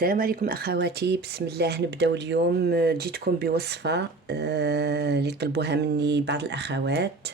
السلام عليكم اخواتي. بسم الله نبداو اليوم. جيتكم بوصفه اللي طلبوها مني بعض الاخوات.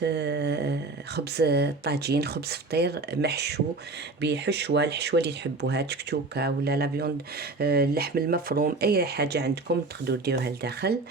خبز طاجين، خبز فطير محشو بحشوه، الحشوه اللي تحبوها، تكتوكه ولا لا فيوند، اللحم المفروم، اي حاجه عندكم تقدروا ديروها لداخل.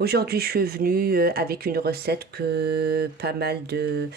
Aujourd'hui je suis venue avec une recette que pas mal de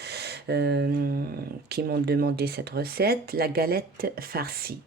qui m'ont demandé cette recette, la galette farcie.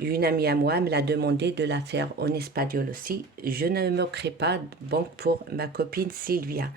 Une amie à moi me l'a demandé de la faire en espagnol aussi. Je ne me moquerai pas, donc pour ma copine Sylvia.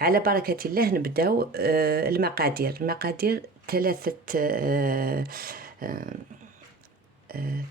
على بركة الله نبداو. المقادير 3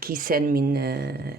كيسان من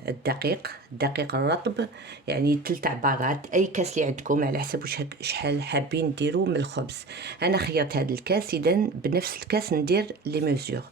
الدقيق الرطب، يعني 3 عبارات، اي كاس اللي عندكم على حسب شحال حابين ديروا من الخبز. انا خيرت هذا الكاس، اذا بنفس الكاس ندير لي ميزور.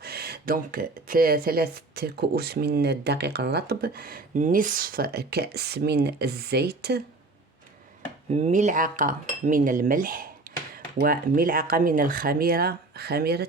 دونك 3 كؤوس من الدقيق الرطب، نصف كاس من الزيت، ملعقه من الملح، وملعقه من خميرة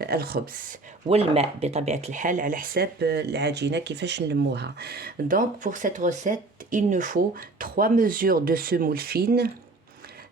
الخبز، والماء بطبيعة الحال على حساب العجينة كيفاش نلموها. Donc pour cette recette, il nous faut 3 mesures de semoule fine,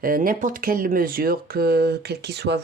n'importe quelle mesure, quelle qui soit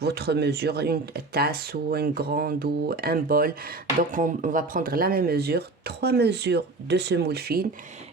votre mesure, une tasse ou une grande ou un bol. Donc on va prendre la même mesure, 3 mesures de semoule fine,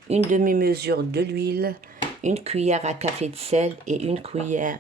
une demi-mesure de l'huile, une cuillère à café de sel et une cuillère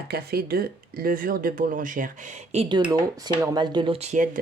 à café de levure de boulangère, et de l'eau, c'est normal, de l'eau tiède,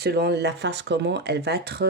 selon la farce comment elle va être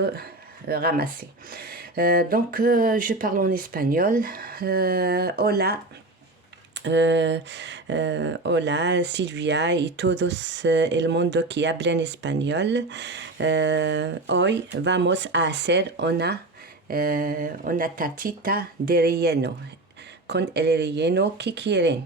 ramassée. Donc je parle en espagnol. Hola, hola Silvia y todos el mundo que habla en español. Hoy vamos a hacer una tartita de relleno, con el relleno que quieren: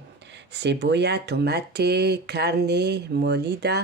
cebolla, tomate, carne molida.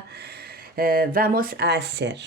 Vamos a hacer,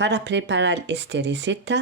para preparar esta receta,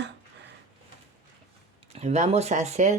vamos a hacer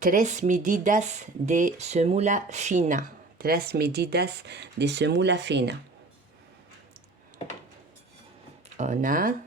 3 medidas de semoula fina. 3 medidas de semoula fina. 1,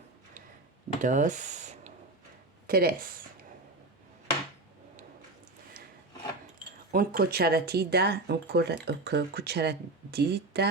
2, 3. Una cucharadita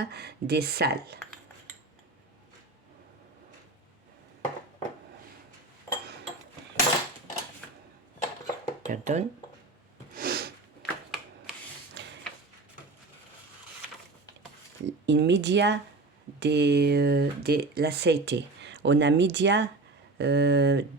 de sal. Perdón. Une media de l'aceite. Una media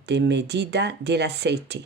de medida del aceite.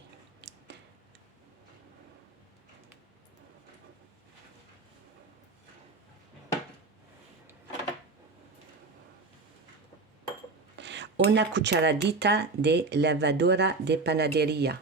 Una cucharadita de levadura de panadería.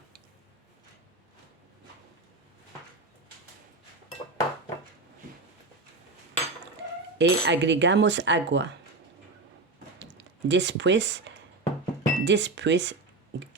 Y agregamos agua. Después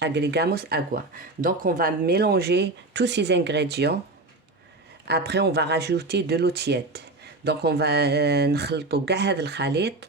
agregamos agua. Donc on va mélanger tous ces ingrédients. Après on va rajouter de l'eau tiède. Donc on va نخلطوا كاع هذا الخليط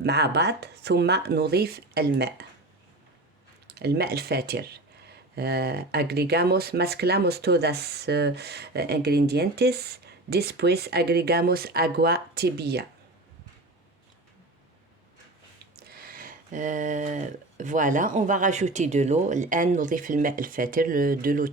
مع بعض، ثم نضيف الماء الفاتر. Mezclamos todas ingredientes. Después agregamos agua tibia. Voilà, on va rajouter de l'eau. الآن نضيف الماء الفاتر, de l'eau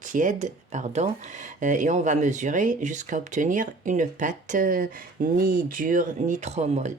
tiède, pardon, et on va mesurer jusqu'à obtenir une pâte ni dure ni trop molle.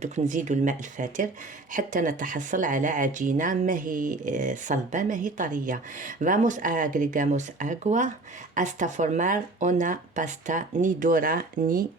دوك نزيدوا الماء الفاتر حتى نتحصل على عجينة ما هي صلبة ما هي طرية. Agregamos agua hasta formar una pasta ni dura ni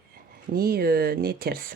tersa.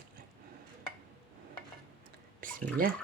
Bismillah.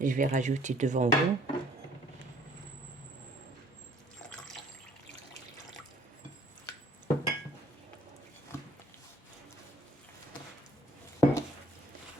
Je vais rajouter devant vous.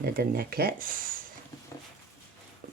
درنا كأس،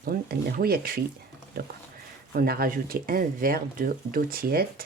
أظن أنه يكفي. Donc on a rajouté un verre d'eau tiède.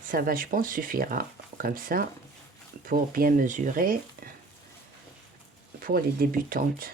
Ça va, je pense, suffira comme ça pour bien mesurer, pour les débutantes.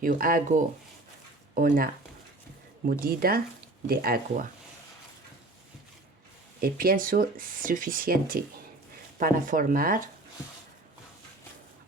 Yo hago una medida de agua y pienso suficiente para formar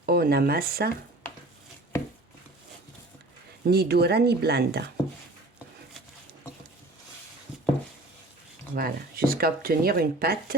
una masa ni dura ni blanda. Voilà, jusqu'à obtenir une pâte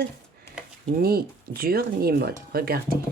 ni dure ni molle. Regardez.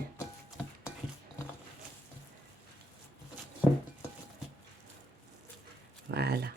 Voilà.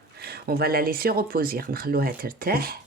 On va la laisser reposer. نخلوها ترتاح.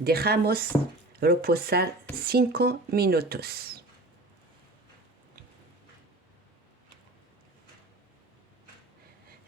Dejamos reposar 5 minutos.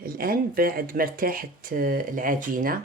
الآن بعد ما ارتاحت العجينة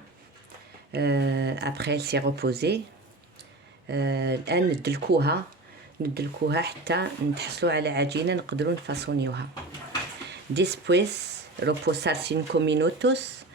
après elle s'est reposée الآن ندلكوها حتى نتحصلوا على عجينة نقدروا نفاصونيوها. Después reposar 5 minutos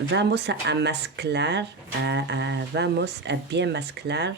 vamos a mezclar vamos a bien mezclar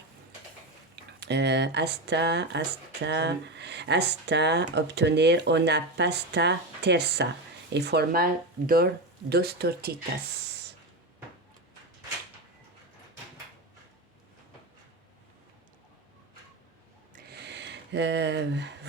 hasta obtener una pasta tersa y formar dos tortitas.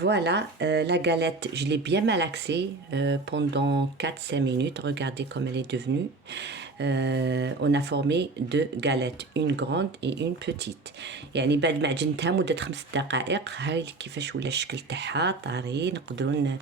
Voilà, la galette, je l'ai bien malaxée pendant 4-5 minutes. Regardez comme elle est devenue. On a formé 2 galettes, une grande et une petite. يعني بعد ما عجنتها مدة 5 دقائق هاي كيفاش ولا الشكل تاعها طري. نقدروا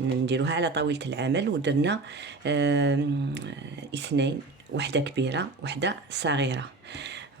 نديروها على طاولة العمل. ودرنا 2، وحدة كبيرة وحدة صغيرة.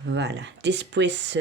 Voilà. Después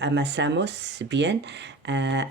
amasamos bien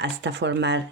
hasta formar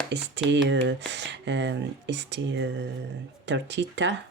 tortita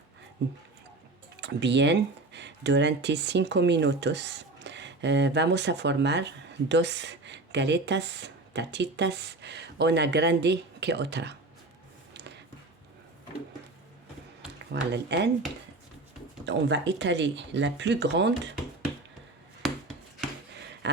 bien durante 5 minutos. Vamos a formar 2 galetas, tortitas, una grande que otra. Voilà. الآن on va étaler la plus grande.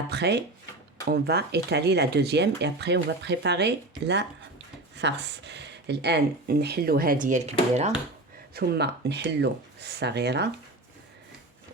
Après, on va étaler la deuxième et après on va préparer la farce. الآن نحلو هذه الكبيرة ثم نحلو الصغيرة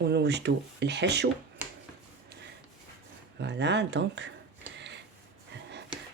ونوجدو الحشو. Voilà, donc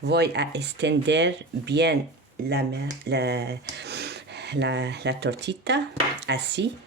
voy a extender bien la tortita así.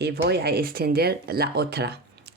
Et voy a extender la otra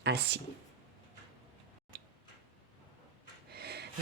así.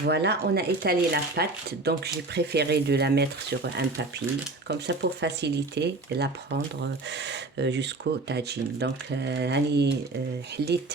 Voilà, on a étalé la pâte, donc j'ai préféré de la mettre sur un papier, comme ça pour faciliter la prendre jusqu'au tagine. Donc, راني حليت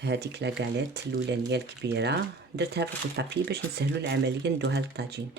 هذيك لا غاليت الأولانية الكبيرة درتها فوق البابي باش نسهلوا العملية ندوها للطاجين.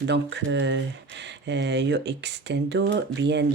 Donc, yo extendo bien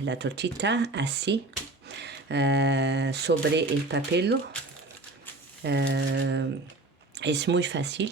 la tortita así sobre el papel. Es muy fácil.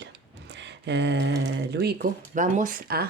Luego vamos a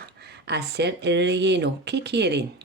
hacer el relleno. ¿Qué quieren?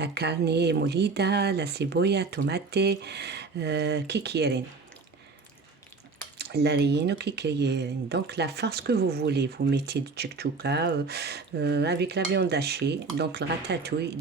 La carne molida, la cebolla, tomate. ¿Qué quieren? Le relleno que quieren. Donc la farce que vous voulez. Vous mettez du tchouka avec la viande hachée. Donc le ratatouille.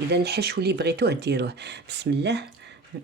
إذا الحشو اللي بغيتوه ديروه. بسم الله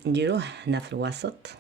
نديروه هنا في الوسط.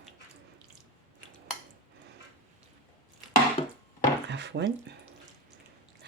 عفوا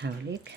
هاوليك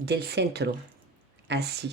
del centro así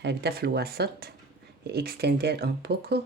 هكذا في الوسط extender un poco.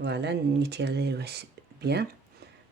Voilà, نتيرلي bien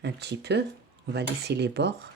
un petit peu. On va laisser les bords.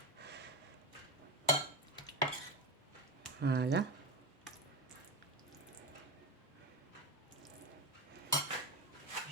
Voilà.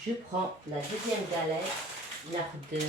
Je prends la deuxième galette, ناخد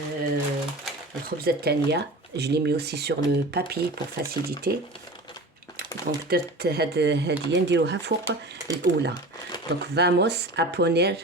الخبزة الثانية. Je l'ai mis aussi sur le papier pour faciliter. Donc درت هذه نديروها فوق الأولى. Donc vamos a poner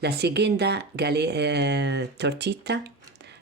La segunda tortita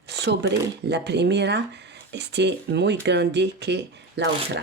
sobre la primera este muy grande que la otra.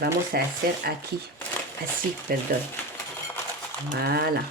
Vamos a hacer aquí, así, perdón. Voilà.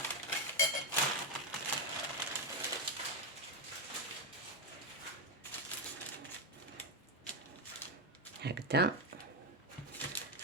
هكذا.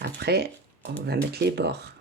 Après, on va mettre les bords.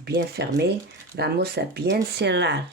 Bien fermé. Vamos a bien cerrar.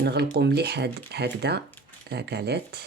نغلقوا مليح هكذا la galette.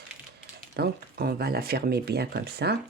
Donc on va la fermer bien comme ça.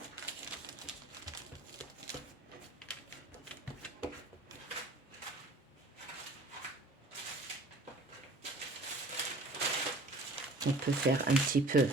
On peut faire un petit peu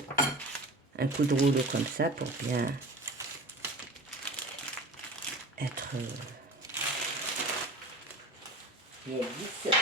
un coup de rouleau comme ça pour bien être bien lisse.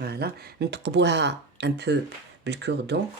Voilà, نثقبوها un peu بالكوردون.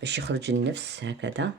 باش يخرج النفس هكذا.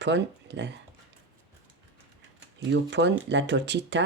Pon la, yo pon la tortita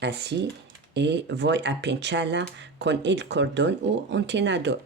así y voy a pincharla con el cordón o un tenedor.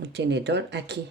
Un tenedor aquí.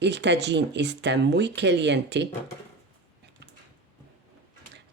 El tajín está muy caliente.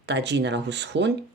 الطاجين راهو سخون.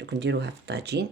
دوك نديروها في الطاجين.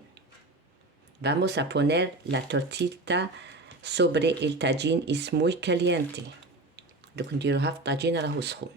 Vamos a poner la tortita sobre el tajín es muy caliente. دوك نديروها في الطاجين راهو سخون.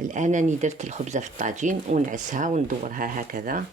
الآن راني درت الخبزة في الطاجين ونعسها وندورها هكذا،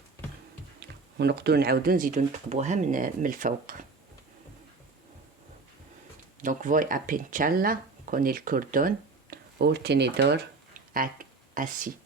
ونقدروا نعاودو نزيدو نثقبوها من الفوق. Donc voy a pincharla con el cordón o el tenedor así.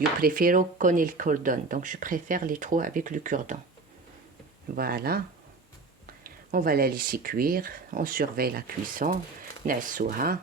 Yo prefiero con el cordón, donc je préfère les trous avec le cordon. Voilà. On va la laisser cuire, on surveille la cuisson. نعسوها.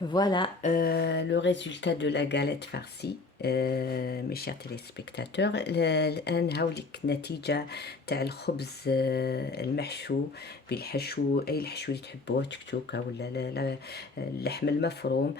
Voilà le résultat de la galette farcie. mes chers téléspectateurs. الآن هاوليك نتيجة تاع الخبز المحشو بالحشو، أي الحشو اللي تحبوه، تكتوكة ولا اللحم المفروم.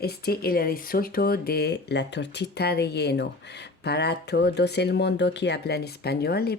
Este el resultado de la tortita relleno para todos el mundo que hablan español,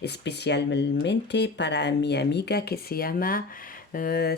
especialmente para mi amiga que se llama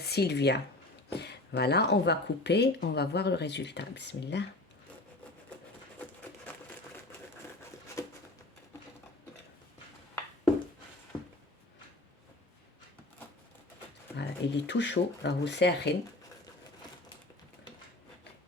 Sylvia. Voilà, on va couper, on va voir le résultat. Bismillah. Voilà, il est tout chaud, راهو ساخن.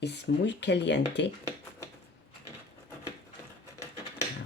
Es muy caliente.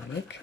هاوليك.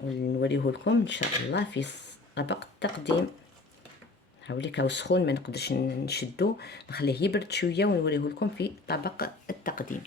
ونوريه لكم ان شاء الله في طبق التقديم. هاوليك هاو سخون، ما نقدرش نشدو، نخليه يبرد شويه ونوريه لكم في طبق التقديم.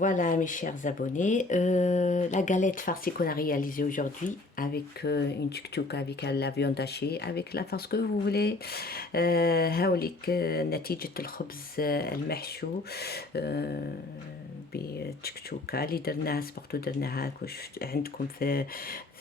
Voilà mes chers abonnés, la galette farcie qu'on a réalisée aujourd'hui avec une tuk-tuk, avec la viande hachée, avec la farce que vous voulez. هاوليك نتيجة الخبز المحشو بالتكتوكة اللي درناها، سبقتو درناها عندكم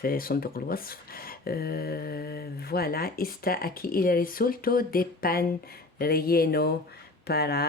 في صندوق الوصف. Voilà, está aquí el resultado de pan relleno para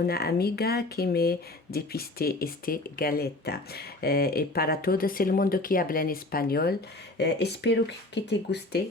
una amiga que me depiste esta galeta. Y para todo el mundo que habla en español, espero que te guste.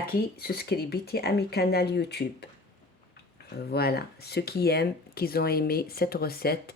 Aquí, suscríbete à mi canal YouTube. Voilà, ceux qui aiment, qui ont aimé cette recette,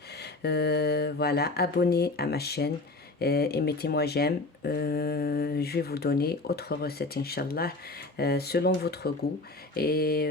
voilà, abonnez à ma chaîne et mettez-moi j'aime. Je vais vous donner autre recette Inch'Allah selon votre goût. et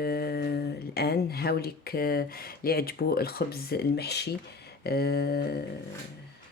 الآن هاوليك اللي عجبو الخبز المحشي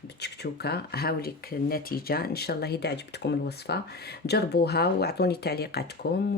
بالتكتوكة، هاوليك النتيجة ان شاء الله. اذا عجبتكم الوصفة جربوها واعطوني تعليقاتكم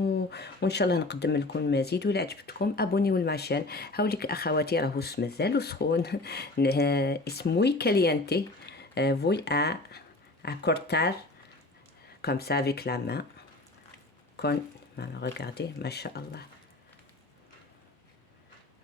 وان شاء الله نقدم لكم المزيد. ولا عجبتكم ابونيو الماشين. هاوليك اخواتي راهو مازالو سخون. اسموي كاليانتي voy à cortar comme ça avec la main. Regardez, mashallah.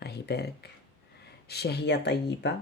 الله يبارك. الشهية طيبة.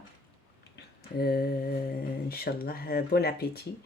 ان شاء الله بون ابيتي.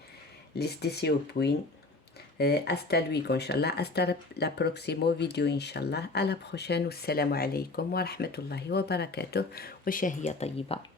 Les deseo buen. Hasta luego ان شاء الله. hasta la próximo video ان شاء الله. à la prochaine. والسلام عليكم ورحمة الله وبركاته. وشهية طيبة.